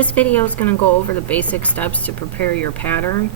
This video is going to go over the basic steps to prepare your pattern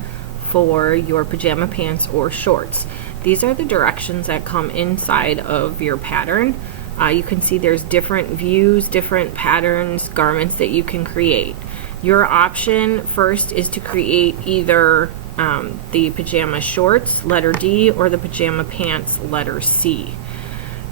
for your pajama pants or shorts. These are the directions that come inside of your pattern. You can see there's different views, different patterns, garments that you can create. Your option first is to create either the pajama shorts, letter D, or the pajama pants, letter C.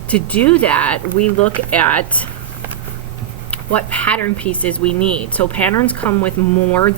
To do that, we look at what pattern pieces we need. So patterns come with more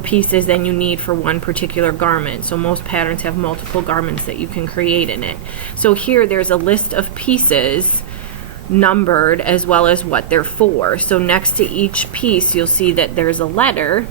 pieces than you need for one particular garment. So most patterns have multiple garments that you can create in it. So here there's a list of pieces numbered as well as what they're for. So next to each piece you'll see that there's a letter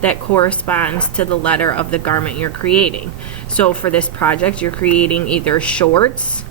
that corresponds to the letter of the garment you're creating. So for this project you're creating either shorts,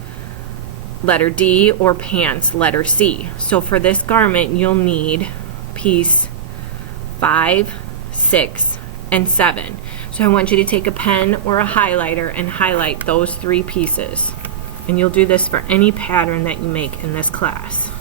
letter D, or pants, letter C. So for this garment you'll need piece 5, 6, and 7. So I want you to take a pen or a highlighter and highlight those 3 pieces. And you'll do this for any pattern that you make in this class.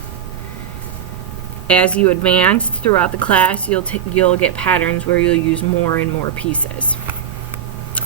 As you advance throughout the class, you'll get patterns where you'll use more and more pieces.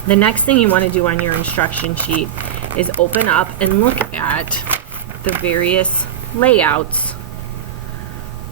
The next thing you want to do on your instruction sheet is open up and look at the various layouts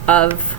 of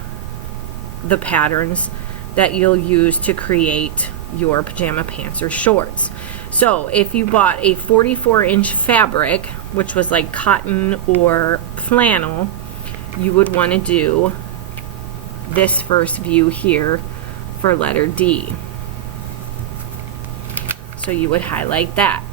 the patterns that you'll use to create your pajama pants or shorts. So if you bought a 44-inch fabric, which was like cotton or flannel, you would want to do this first view here for letter D. So you would highlight that.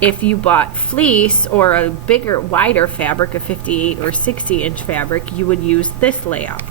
If you bought fleece or a bigger, wider fabric, a 58 or 60-inch fabric, you would use this layout.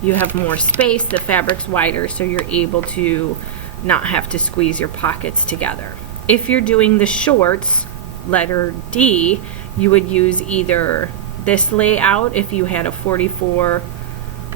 You have more space, the fabric's wider, so you're able to not have to squeeze your pockets together. If you're doing the shorts, letter D, you would use either this layout if you had a 44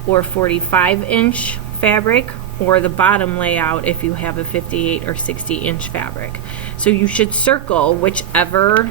or 45-inch fabric, or the bottom layout if you have a 58 or 60-inch fabric. So you should circle whichever,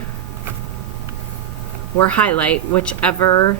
or highlight whichever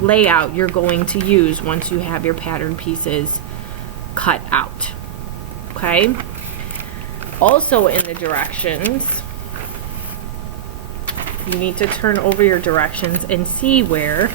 layout you're going to use once you have your pattern pieces cut out. Okay? Also in the directions, you need to turn over your directions and see where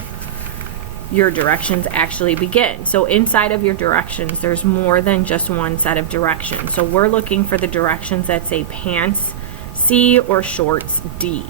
your directions actually begin. So inside of your directions there's more than just one set of directions. So we're looking for the directions that say pants C or shorts D.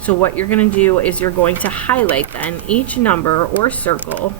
So what you're going to do is you're going to highlight then each number or circle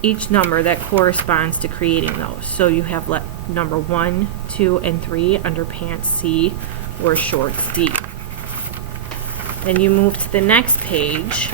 each number that corresponds to creating those. So you have number 1, 2, and 3 under pants C or shorts D. Then you move to the next page,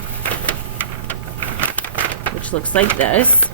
which looks like this,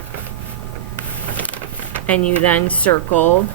and you then circle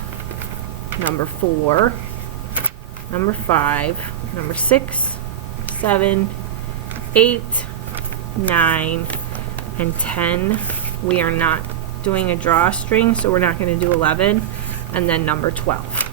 number 4, number 5, number 6, 7, 8, 9, and 10. We are not doing a drawstring, so we're not going to do 11, and then number 12.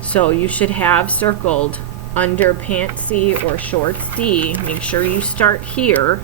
So you should have circled under pants C or shorts D. Make sure you start here.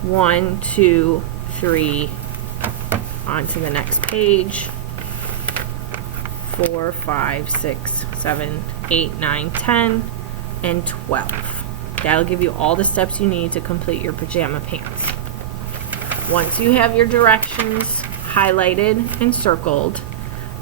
One, 2, 3, on to the next page. 4, 5, 6, 7, 8, 9, 10, and 12. That'll give you all the steps you need to complete your pajama pants. Once you have your directions highlighted and circled,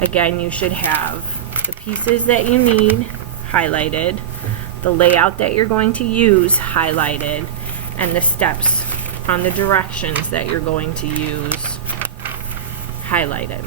again you should have the pieces that you need highlighted, the layout that you're going to use highlighted, and the steps on the directions that you're going to use highlighted.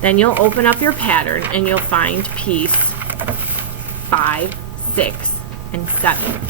Then you'll open up your pattern and you'll find piece 5, 6, and 7.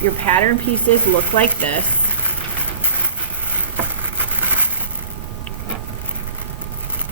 Your pattern pieces look like this.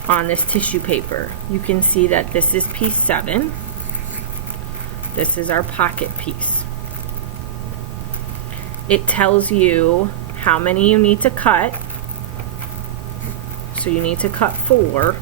On this tissue paper, you can see that this is piece 7. This is our pocket piece. It tells you how many you need to cut. So you need to cut 4.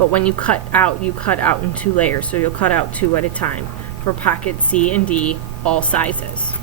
But when you cut out in 2 layers, so you'll cut out 2 at a time for pocket C and D, all sizes.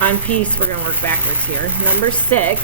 On piece, we're going to work backwards here. Number 6,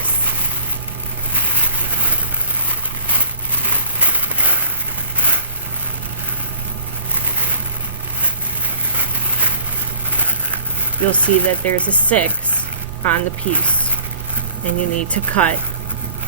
you'll see that there's a 6 on the piece, and you need to cut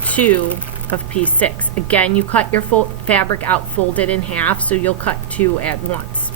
2 of piece 6. Again, you cut your fabric out folded in half, so you'll cut 2 at once.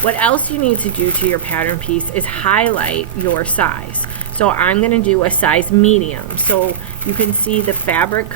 What else you need to do to your pattern piece is highlight your size. So I'm going to do a size medium. So you can see the fabric,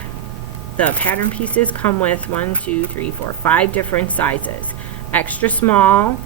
the pattern pieces come with 5 different sizes. Extra small,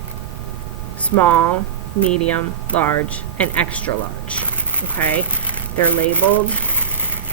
small, medium, large, and extra large. Okay? They're labeled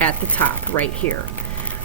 at the top right here.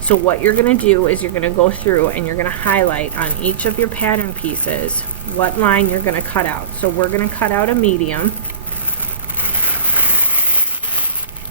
So what you're going to do is you're going to go through and you're going to highlight on each of your pattern pieces what line you're going to cut out. So we're going to cut out a medium,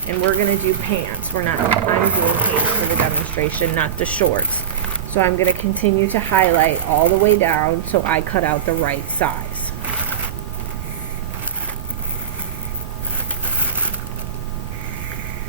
and we're going to do pants. I'm doing pants for the demonstration, not the shorts. So I'm going to continue to highlight all the way down so I cut out the right size.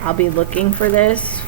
I'll be looking for this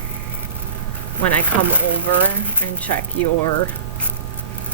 when I come over and check your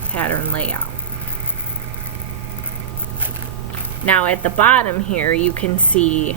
pattern layout. Now at the bottom here, you can see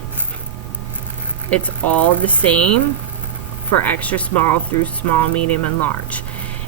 it's all the same for extra small through small, medium, and large.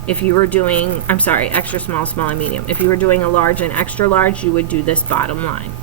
If you were doing, extra small, small, and medium. If you were doing a large and extra large, you would do this bottom line.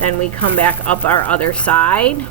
Then we come back up our other side.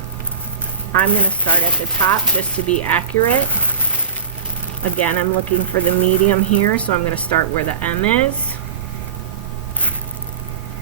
I'm going to start at the top just to be accurate. Again, I'm looking for the medium here, so I'm going to start where the M is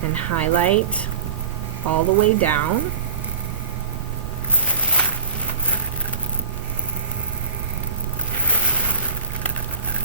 and highlight all the way down.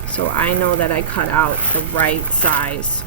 So I know that I cut out the right size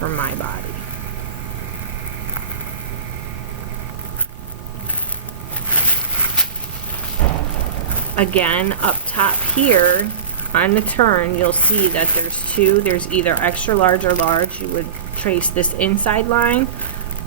for my body. Again, up top here on the turn, you'll see that there's either extra large or large. You would trace this inside line,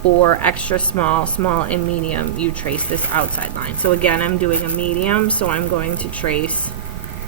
or extra small, small, and medium, you trace this outside line. So again, I'm doing a medium, so I'm going to trace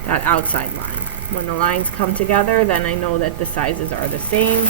that outside line. When the lines come together, then I know that the sizes are the same.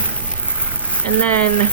And then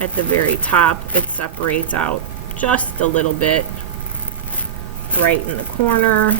at the very top, it separates out just a little bit right in the corner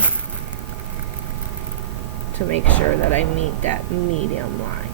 to make sure that I meet that medium line.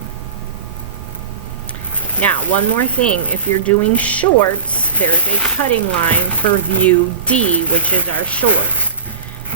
Now, one more thing, if you're doing shorts, there's a cutting line for view D, which is our shorts.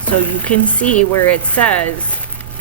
So you can see where it says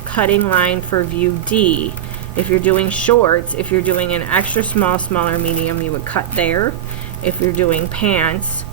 cutting line for view D. If you're doing shorts, if you're doing an extra small, smaller, medium, you would cut there. If you're doing pants,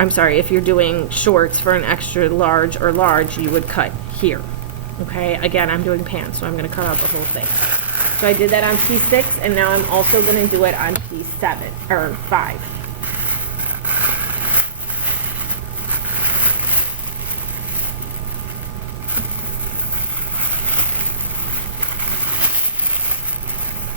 if you're doing shorts for an extra large or large, you would cut here. Okay, again, I'm doing pants, so I'm going to cut out the whole thing. So I did that on piece 6, and now I'm also going to do it on piece 7, or 5.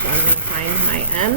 So I'm going to find my M.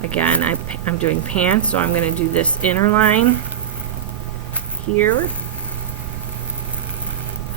Again, I'm doing pants, so I'm going to do this inner line here. If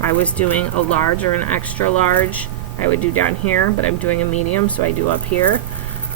I was doing a large or an extra large, I would do down here, but I'm doing a medium, so I do up here.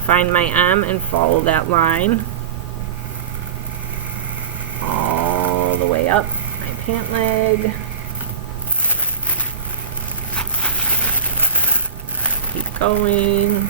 Find my M and follow that line all the way up my pant leg. Keep going.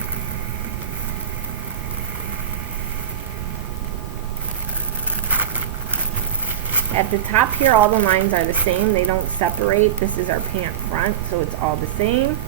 At the top here, all the lines are the same. They don't separate. This is our pant front, so it's all the same.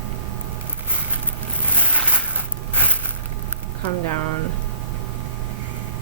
Come down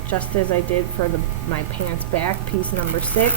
just as I did for my pants back, piece number 6.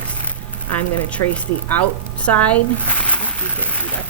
I'm going to trace the outside. You can see that.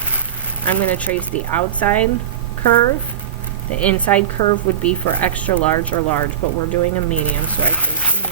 I'm going to trace the outside curve. The inside curve would be for extra large or large, but we're doing a medium, so I trace the medium.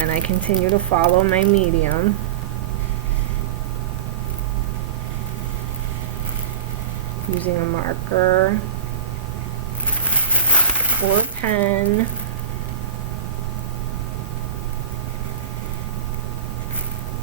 then I continue to follow my medium. Using a marker or a pen.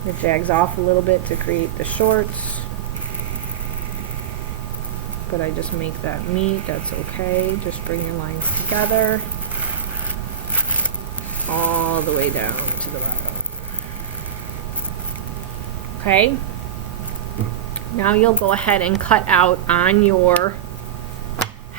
It jags off a little bit to create the shorts, but I just make that meet. That's okay. Just bring your lines together all the way down to the bottom. Okay? Now you'll go ahead and cut out on your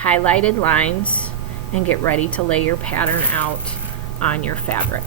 highlighted lines and get ready to lay your pattern out on your fabric.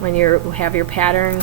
When you have your pattern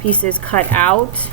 pieces cut out,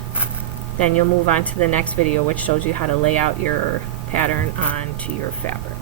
then you'll move on to the next video, which shows you how to lay out your pattern onto your fabric.